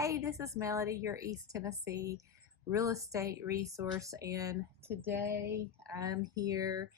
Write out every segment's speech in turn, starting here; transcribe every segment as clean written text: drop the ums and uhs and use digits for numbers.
Hey, this is Melody, your East Tennessee real estate resource, and today I'm here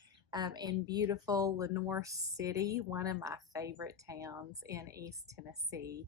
in beautiful Lenoir City, one of my favorite towns in East Tennessee.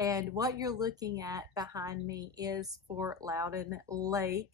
And what you're looking at behind me is Fort Loudon Lake.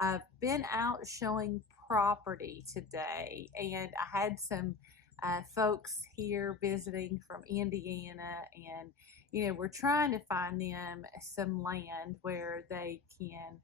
I've been out showing property today, and I had some folks here visiting from Indiana, and we're trying to find them some land where they can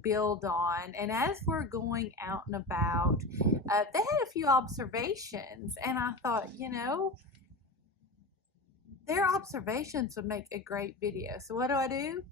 build on. And as we're going out and about, they had a few observations, and I thought, their observations would make a great video. So what do?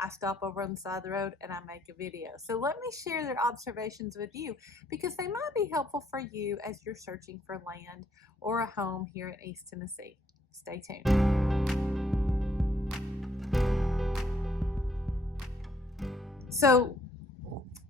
I stop over on the side of the road and I make a video. So let me share their observations with you, because they might be helpful for you as you're searching for land or a home here in East Tennessee. Stay tuned. So,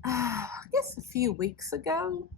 I guess a few weeks ago,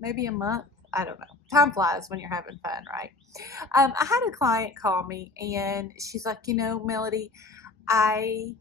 maybe a month, I don't know. Time flies when you're having fun, right? I had a client call me, and she's like, Melody, I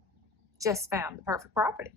just found the perfect property.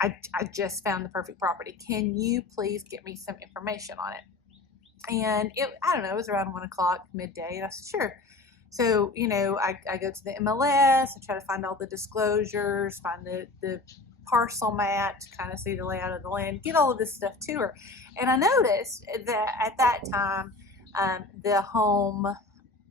I just found the perfect property. Can you please get me some information on it? And I don't know, it was around 1 o'clock, midday, and I said, sure. So, I go to the MLS, I try to find all the disclosures, find the parcel map to kind of see the layout of the land, get all of this stuff to her. And I noticed that at that time, the home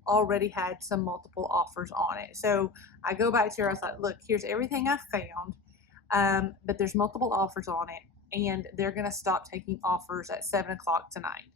already had some multiple offers on it. So I go back to her, I was like, look, here's everything I found, but there's multiple offers on it, and they're going to stop taking offers at 7 o'clock tonight.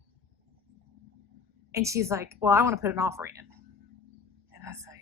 And she's like, well, I want to put an offer in. And I was like,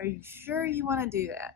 are you sure you want to do that?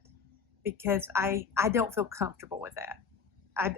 Because I don't feel comfortable with that. I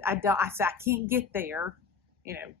said, I can't get there. It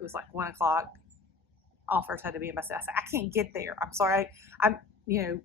was like 1 o'clock. Offers had to be in by 7. I said, I can't get there. I'm sorry. I do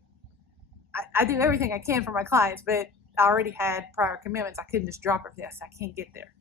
everything I can for my clients, but I already had prior commitments. I couldn't just drop everything. I said, I can't get there.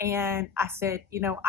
And I said,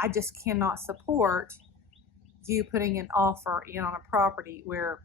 I just cannot support you putting an offer in on a property where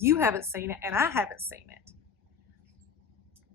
you haven't seen it and I haven't seen it.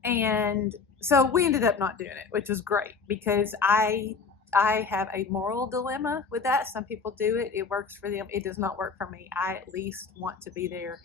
And so we ended up not doing it, which was great, because I have a moral dilemma with that. Some people do it. It works for them. It does not work for me. I at least want to be there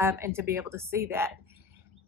and to be able to see that.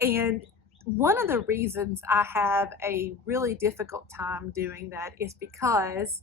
And one of the reasons I have a really difficult time doing that is because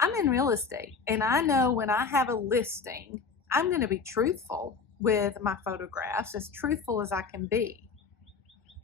I'm in real estate, and I know when I have a listing, I'm going to be truthful with my photographs, as truthful as I can be.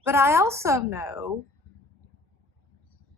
But I also know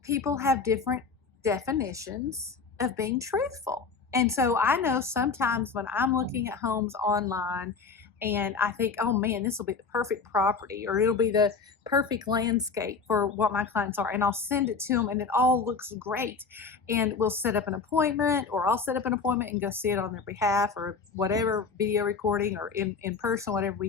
people have different definitions of being truthful. And so I know sometimes when I'm looking at homes online and I think, oh man, this will be the perfect property, or it'll be the perfect landscape for what my clients are, and I'll send it to them and it all looks great, and we'll set up an appointment, or I'll set up an appointment and go see it on their behalf, or whatever, video recording or in person, whatever we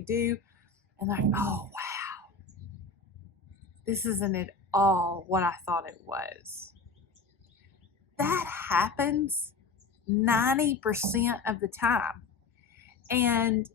do. And they're like, oh wow, this isn't at all what I thought it was. That happens 90% of the time. And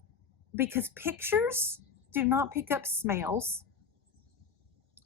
because pictures do not pick up smells.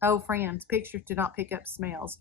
Oh, friends, pictures do not pick up smells.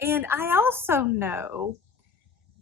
And I also know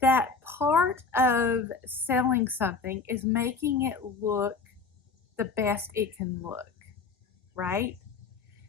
that part of selling something is making it look the best it can look, right?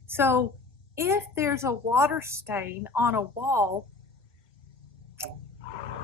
So if there's a water stain on a wall,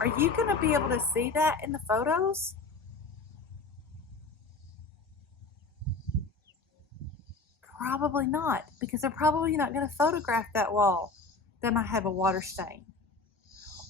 are you going to be able to see that in the photos? Probably not, because they're probably not going to photograph that wall that might have a water stain.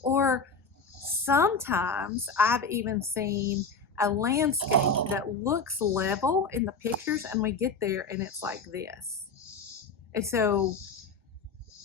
Or sometimes I've even seen a landscape that looks level in the pictures, and we get there and it's like this. And so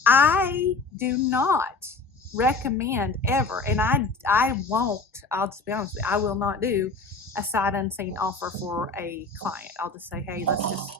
I do not recommend ever, and I won't, I'll just be honest with you, I will not do a sight unseen offer for a client. I'll just say, hey, let's just,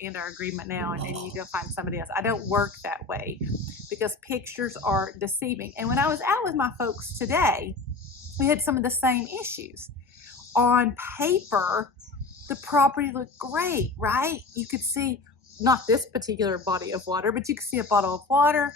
end our agreement now, and then you go find somebody else. I don't work that way, because pictures are deceiving. And when I was out with my folks today, we had some of the same issues. On paper, the property looked great, right? You could see not this particular body of water, but you could see a bottle of water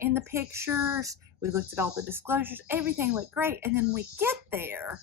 in the pictures. We looked at all the disclosures. Everything looked great. And then we get there,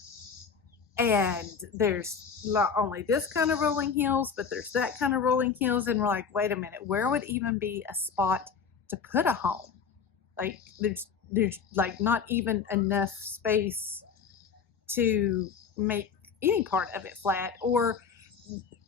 and there's not only this kind of rolling hills, but there's that kind of rolling hills. And we're like, wait a minute, where would even be a spot to put a home? Like there's like not even enough space to make any part of it flat. Or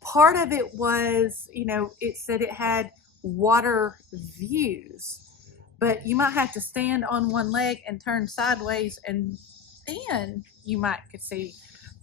part of it was, you know, it said it had water views, but you might have to stand on one leg and turn sideways, and then you might could see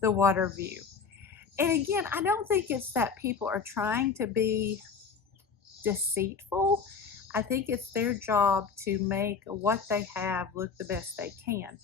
the water view. And again, I don't think it's that people are trying to be deceitful. I think it's their job to make what they have look the best they can.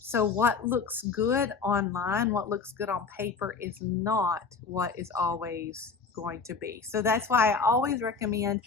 So what looks good online, what looks good on paper is not what is always going to be. So that's why I always recommend,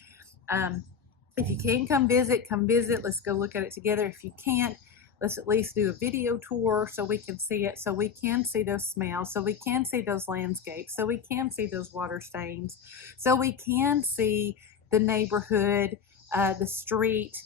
if you can come visit, let's go look at it together. If you can't, let's at least do a video tour so we can see it, so we can see those smells, so we can see those landscapes, so we can see those water stains, so we can see the neighborhood, the street.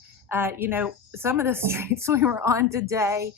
You know, some of the streets we were on today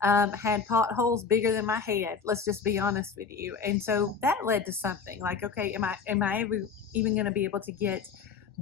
had potholes bigger than my head. Let's just be honest with you. And so that led to something like, okay, am I ever even going to be able to get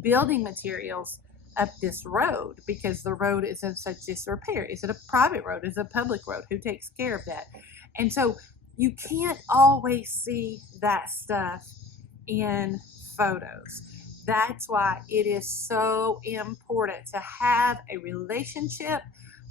building materials up this road, because the road is in such disrepair? Is it a private road? Is it a public road? Who takes care of that? And so you can't always see that stuff in photos. That's why it is so important to have a relationship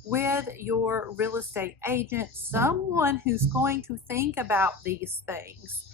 with your real estate agent, someone who's going to think about these things,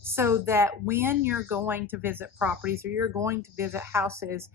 so that when you're going to visit properties or you're going to visit houses,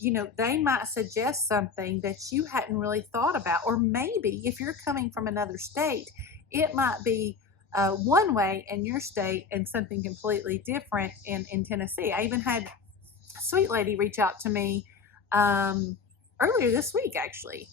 you know, they might suggest something that you hadn't really thought about. Or maybe if you're coming from another state, it might be one way in your state and something completely different in Tennessee. I even had a sweet lady reach out to me earlier this week, actually.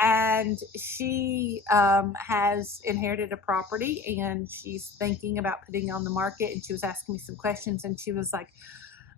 And she has inherited a property, and she's thinking about putting it on the market. And she was asking me some questions, and she was like,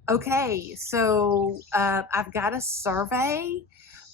okay, so I've got a survey,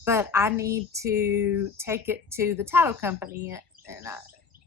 but I need to take it to the title company. And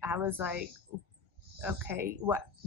I was like, okay,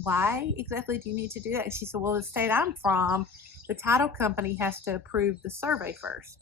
why exactly do you need to do that? And she said, well, the state I'm from, the title company has to approve the survey first.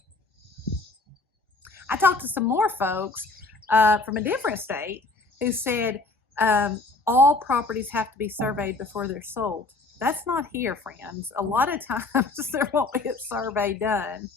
I talked to some more folks from a different state who said all properties have to be surveyed before they're sold. That's not here, friends. A lot of times there won't be a survey done.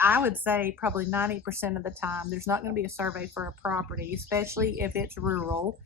I would say probably 90% of the time there's not going to be a survey for a property, especially if it's rural.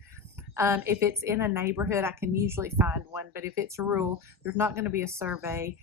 If it's in a neighborhood, I can usually find one, but if it's rural, there's not going to be a survey.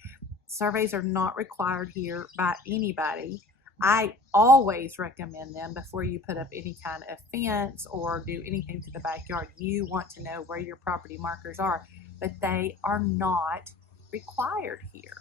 Surveys are not required here by anybody. I always recommend them before you put up any kind of fence or do anything to the backyard. You want to know where your property markers are, but they are not required here.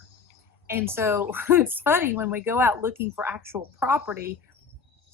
And so it's funny, when we go out looking for actual property,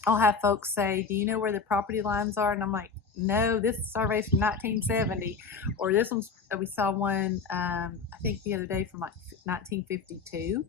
I'll have folks say, do you know where the property lines are? And I'm like, no, this survey is from 1970, or this one's, we saw one, I think the other day from like 1952.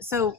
So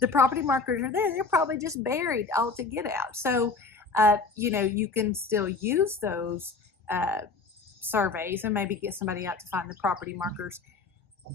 the property markers are there. They're probably just buried all to get out. So, you know, you can still use those surveys and maybe get somebody out to find the property markers.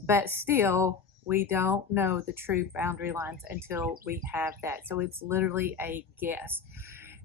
But still, we don't know the true boundary lines until we have that. So it's literally a guess.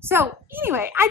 So anyway, I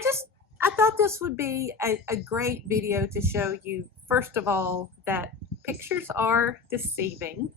thought this would be a great video to show you, first of all, that pictures are deceiving.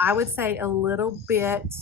I would say a little bit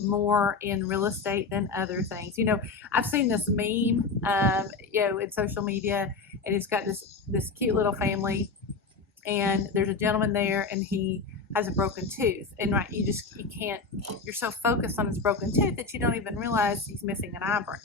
more in real estate than other things. You know, I've seen this meme, you know, in social media, and it's got this cute little family, and there's a gentleman there, and he has a broken tooth, and right, you can't, you're so focused on his broken tooth that you don't even realize he's missing an eyebrow.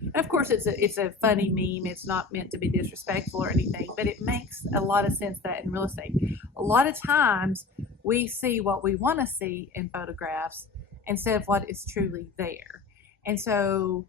And of course, it's a funny meme. It's not meant to be disrespectful or anything, but it makes a lot of sense that in real estate, a lot of times we see what we want to see in photographs instead of what is truly there. And so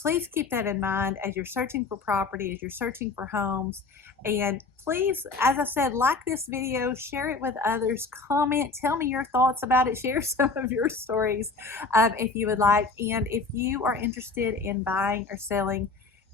please keep that in mind as you're searching for property, as you're searching for homes. And please, as I said, like this video, share it with others, comment, tell me your thoughts about it, share some of your stories if you would like. And if you are interested in buying or selling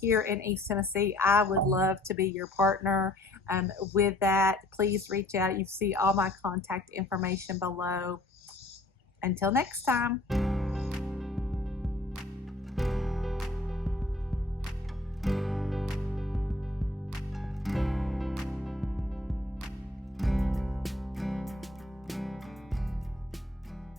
here in East Tennessee, I would love to be your partner with that. Please reach out. You see all my contact information below. Until next time.